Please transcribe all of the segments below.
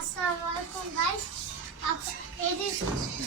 আসসালামু আলাইকুম গাইস। এই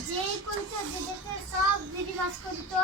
যে কবুতর দেখতে সব ভিডিও বাস করতো,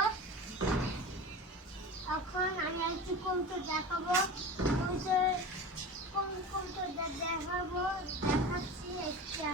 এখন আমি একটু কবুতর দেখাবো। কবুতর দেখাবো, দেখাচ্ছি একটা।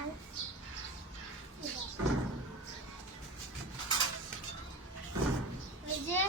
এই যে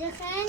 দেখেন,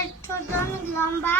এর ঠোঁট অনেক লম্বা,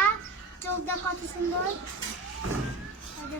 চোখটা কত সুন্দর,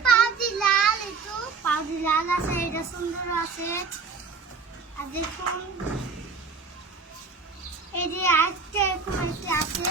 পাউডি লাল, একটু পাউডি লাল আছে, এটা সুন্দর আছে। আর দেখুন এই যে আজকে এরকম একটা আছে,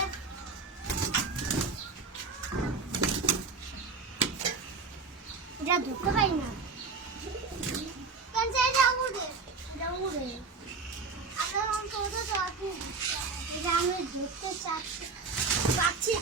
এটা ধরতে পারি না, এটা উড়ে, এটা উড়ে। আপনার অন্তত তো আপনি এটা আমি ধরতে পাচ্ছি।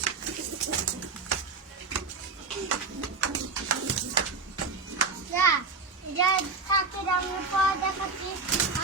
এটা থাকে আমি পর দেখাচ্ছি।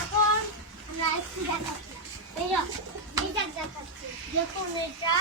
এখন আমরা একটু দেখাচ্ছি, এইটা দেখাচ্ছি। দেখুন এটা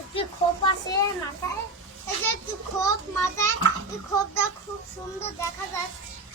একটি খোপ আছে মাথায়, এই যে একটু খোপ মাথায়, এই খোপটা খুব সুন্দর দেখা যায়।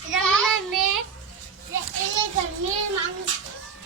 এটা মানে মেয়ে, মেয়ে মানুষ,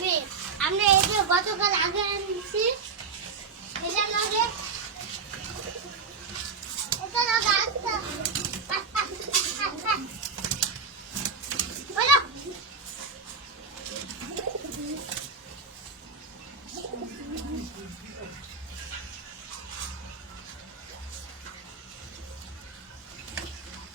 মেয়ে। আমরা এই যে গতকাল আগে আনছি, এটা লাগে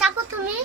দেখো তুমি।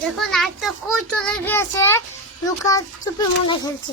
দেখুন একটা কই চলে গিয়েছে, লুকা চুপি মনে খেলছে।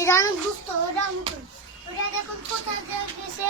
এটা অনেক দুষ্ট, ওটা দেখুন কোথায় গেছে।